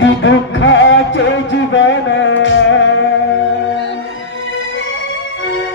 किती दुःखाचे जीवन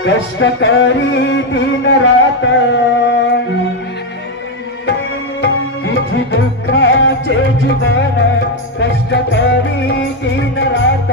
कष्टकरी दिन रात किती दुःखाचे जीवन कष्टकरी दिन रात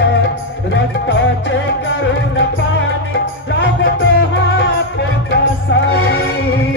रक्ताचे करून पाणी लागतो हा पोटासाठी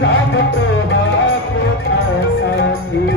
लागतो हा पोटासाठी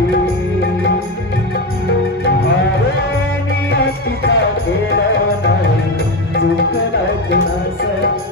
अरे नियतीचा खेळ नाही चुकला कुणास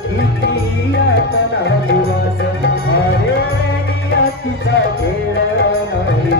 किती यातना दिवस अरे नियतीचा खेळ नाही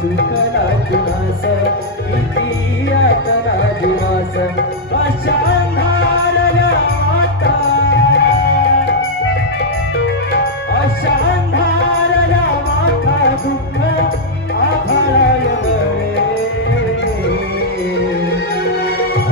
चुकला कुणास किती यातना दिवस अशा अंधारल्या माता अशा अंधारल्या माथा दुःख आभाळाय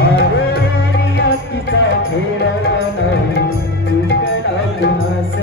अरे नियतीचा खेळ नाही चुकला कुणास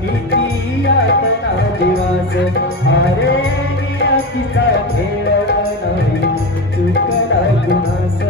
किती यातना दिवस अरे नियतीचा खेळ नाही चुकला कुणास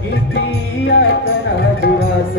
किती यातना दिवस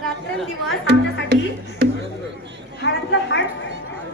रात्रंदिवस आमच्यासाठी हाडातलं हाड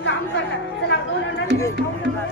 काम करतात. चला 2 अंडा खाऊन घ्या.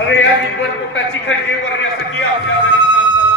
अरे या विद्वत्पोटाची खडगे वरण्यासाठी आपल्या गरीब माणसाला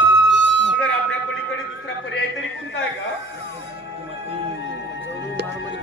जर आपल्या पलीकडे दुसरा पर्याय तरी कोणता आहे का?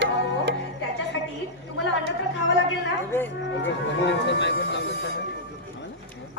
अहो, त्याच्यासाठी तुम्हाला अन्न तर खावं लागेल ना.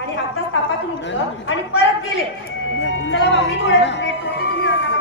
आणि आताच तापातून उठलं आणि परत गेले. चला मग मी थोड्या लेट होते, तुम्ही अन्नाला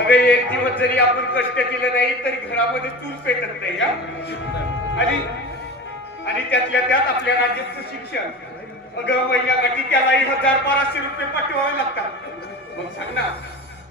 अगे एक दिवस जरी आपण कष्ट केलं नाही तरी घरामध्ये चूल पेटत नाही का? आणि त्यातल्या त्यात आपल्या राज्याचं शिक्षण अगं महिन्याकाठी त्यालाही 1200 रुपये पाठवावे लागतात. मग सांग ना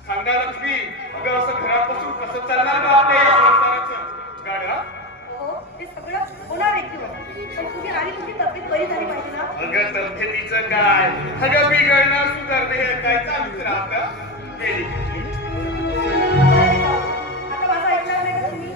लक्ष्मी, अगं असं घरापासून कसं चालणार का आपल्या या संसाराचं गाड्या? हो, ते सगळं होणार आहे किंवा पण तुम्ही आणि तुमची तब्येत बरी झाली पाहिजे ना. अगं तब्येतीचं काय, अगं बिघडणं सुधारणे हे काय चालूच राहतं. आता माझं ऐकणार नाही का तुम्ही?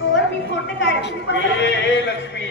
तोवर मी फोडते काय ए लक्ष्मी,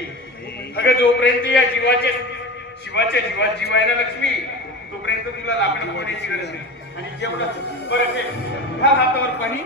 अगं जोपर्यंत या शिवाच्या जीवात जीव आहे ना लक्ष्मी, तोपर्यंत तुला लाकडं फोडण्याची गरज नाही. आणि जेवढं बरं ते घाल हातावर पाणी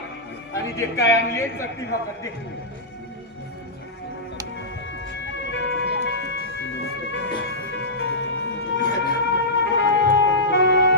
आणि जे काय आणले चटणी भाकर दे.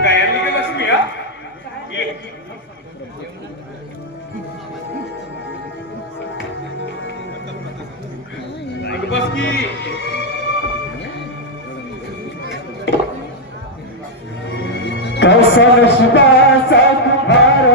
काय आणली का लक्ष्मी? हा ये बस की. कसा नशिबाचा कुभार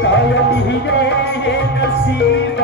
काय लिहिले हे नसीब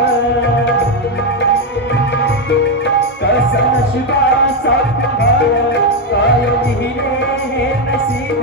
कसा नशिबाचा कुभार काय लिहिले हे नसीब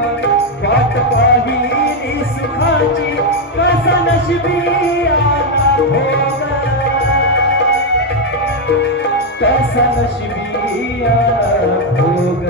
वाट पाहिली सुखाची कसा नशिबी आला भोग कसा नशिबी आला भोग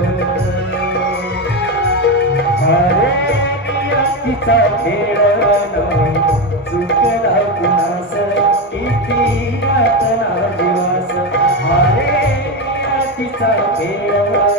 अरे नियतीचा खेळ नाही चुकला कुणास किती यातना दिवस अरे नियतीचा तिचा खेळ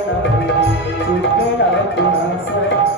नाही चुकला कुणास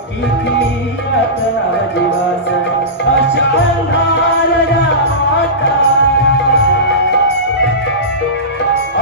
किती यातना जीवास अशा अंधारल्या माता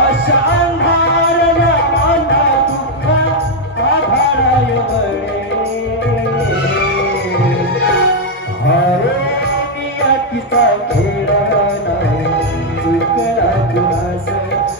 अशा अंधारल्या माता दुःख आभाळाय बळे हरे नियतीचा खेळ नाही चुकला कुणास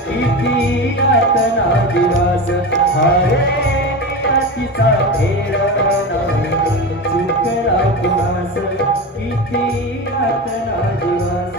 किती यातना दिवस हरे नियतीचा खेळ नाही चुकला कुणास किती यातना दिवस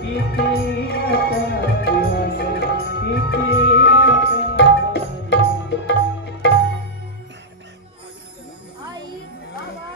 किती यातना दिवस किती यातना आई बाबा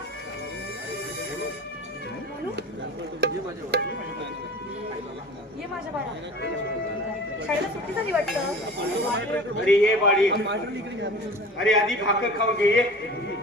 म्हणू ये माझ्या बाळा शाळेला सुट्टी झाली वाटतं अरे ये बाळी अरे आधी भाकर खाऊन घे ये.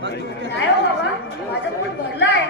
नाही हो बाबा माझं पोट भरलंय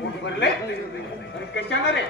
पोट भरले अरे कशाला रे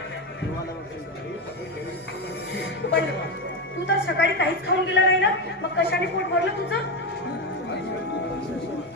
पण तू तर सकाळी काहीच खाऊन गेला नाही ना मग कशाने पोट भरलं तुझं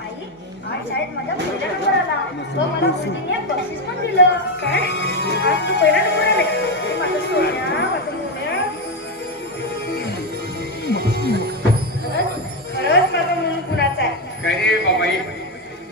आई आज शाळेत माझा पहिला नंबर आला व मला मुलीने बक्षीस पण दिलं काय आज तू पहिला नंबर आले हे माझं सोन्या माझं मोन्या खरंच माझा म्हणून कुणाचा आहे काय रे बाबाई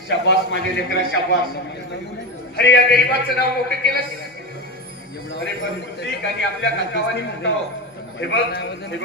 शाबास माझे लेकरा शाबास. अरे या गरीबाचं नाव मोठं केलंस अरे भरपूर आणि आपल्या काकावानी म्हणतो हे बघ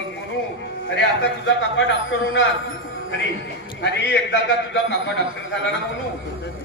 म्हणू अरे आता तुझा काका डॉक्टर होणार आणि एकदा का तुझा काका डॉक्टर झाला ना म्हणू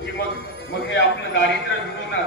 की मग हे आपलं दारिद्र्य दूर होणार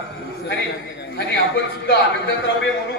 आणि आपण सुद्धा आनंदात राहूया म्हणू.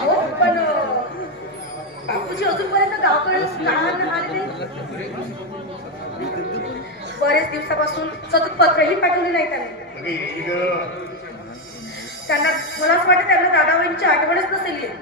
हो पण बापूजी अजूनपर्यंत गावाकडे आले नाही बरेच दिवसापासून सतत पत्रही पाठवले नाही त्यांना मला असं वाटतं त्यांना दादाबाईंची आठवणच नसेल येत.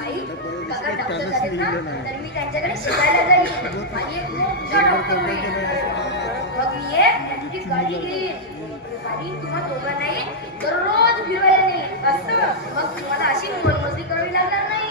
आई काका डॉक्टर झालेत ना तर मी त्यांच्याकडे शिकायला जाईल आणि एक मोठा डॉक्टर होईल. मग मी त्यांची गाडी घेईन आणि तुम्हा दोघांनाही दररोज फिरवायला नेईन असं मग तुम्हाला अशी मनमोजणी करावी लागणार नाही.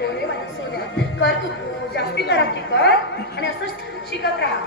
होय माझ्या सोन्या कर तू जास्ती करा की कर आणि असंच शिकत राहा.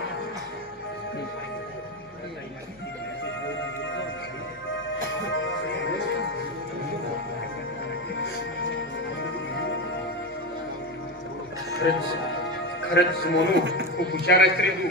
खरंच म्हणू खूप हुशार आहेस रे तू.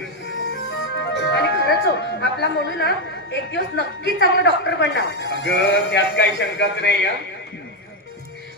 आणि खरंच हो आपला म्हणून ना एक दिवस नक्की चांगला डॉक्टर बनणार. अगं त्यात काही शंकाच नाही हा.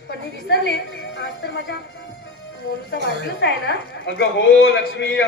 पण मी विसरले आज तर माझ्या मोनूचा वाढदिवस आहे ना. अगं हो लक्ष्मी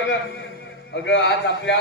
अगं आज आपल्या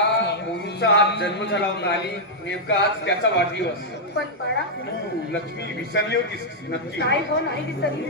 मोनूचा आज जन्म झाला होता आणि नेमका आज त्याचा वाढदिवस. पण बाळा तू लक्ष्मी विसरली होतीस नक्की. नाही हो नाही विसरली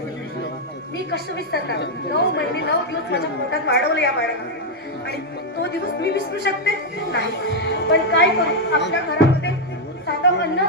मी कसं विसरणार 9 महिने 9 दिवस माझ्या पोटात वाढवलं या बाळाला आणि तो दिवस मी विसरू शकते नाही. पण काय करू आपल्या घरामध्ये साधं अन्न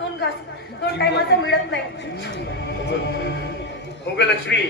2 टायमाचं मिळत नाही. हो ग लक्ष्मी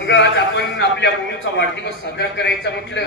अगं आज आपण आपल्या मोनूचा वाढदिवस साजरा करायचा म्हटलं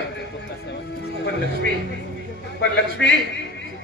पण लक्ष्मी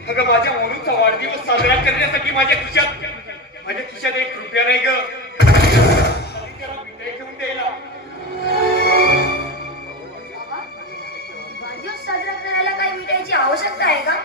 अगं माझ्या मोनूचा वाढदिवस साजरा करण्यासाठी माझ्या खिशात 1 रुपया नाही ग. त्याला मिठाई घेऊन द्यायला. बाबा वाढदिवस साजरा करायला काही मिठाईची आवश्यकता आहे का?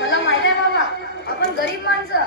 मला माहित आहे बाबा आपण गरीब माणसं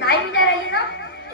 नाही मिठाई राहिली ना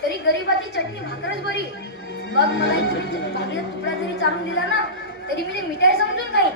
तरी गरीबाची चटणी भाकरच बरी. मग मला एक भाकरीचा तुकडा जरी चालून दिला ना तरी मी ते मिठाई समजून खाईन.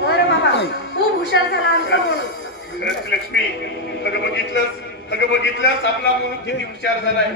बरं बाबा खूप हुशार झाला आमचा म्हणून. खरंच लक्ष्मी अगं बघितलंस आपला मोनू किती हुशार झालाय.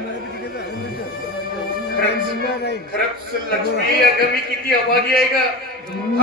खरंच लक्ष्मी अगं मी किती अभागी आहे ग.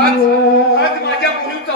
आज माझ्या मोनूचा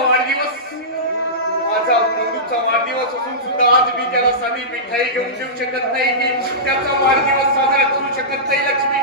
वाढदिवस असून सुद्धा आज मी त्याला साधी मिठाई घेऊन देऊ शकत नाही की त्याचा वाढदिवस साजरा करू शकत नाही. लक्ष्मी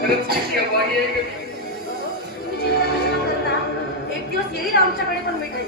खरंच किती अभागी आहे ग. तुम्ही चिंता कशाला करता एक दिवस येईल आमच्याकडे पण मिठाई.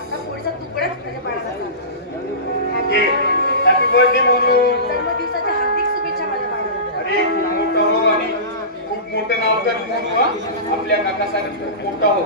आता पुढचा तुकडाच माझ्या बाळाला. Happy birthday Monu. जन्मदिवसाच्या हार्दिक शुभेच्छा माझ्या बाळाला. अरे खूप मोठं हो आणि खूप मोठं नाव कर मोनू हा. आपल्या काकासारखं खूप मोठा हो.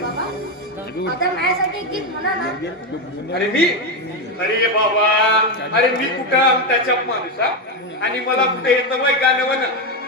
बाबा आता माझ्यासाठी एक गीत म्हणा ना. अरे मी अरे बाबा, अरे मी कुठं त्याच्या माणूस हा? आणि मला कुठे येतं वय गाणं म्हण.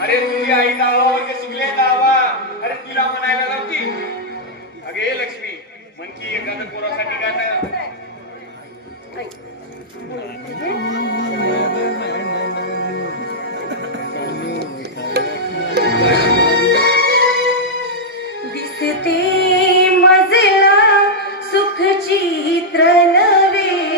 अरे तुझी आई दावा वर्ग शिकले दावा, अरे तिला म्हणायला लावती. अगे लक्ष्मी, म्हण की एखादं पोरासाठी गाणं. ऐक.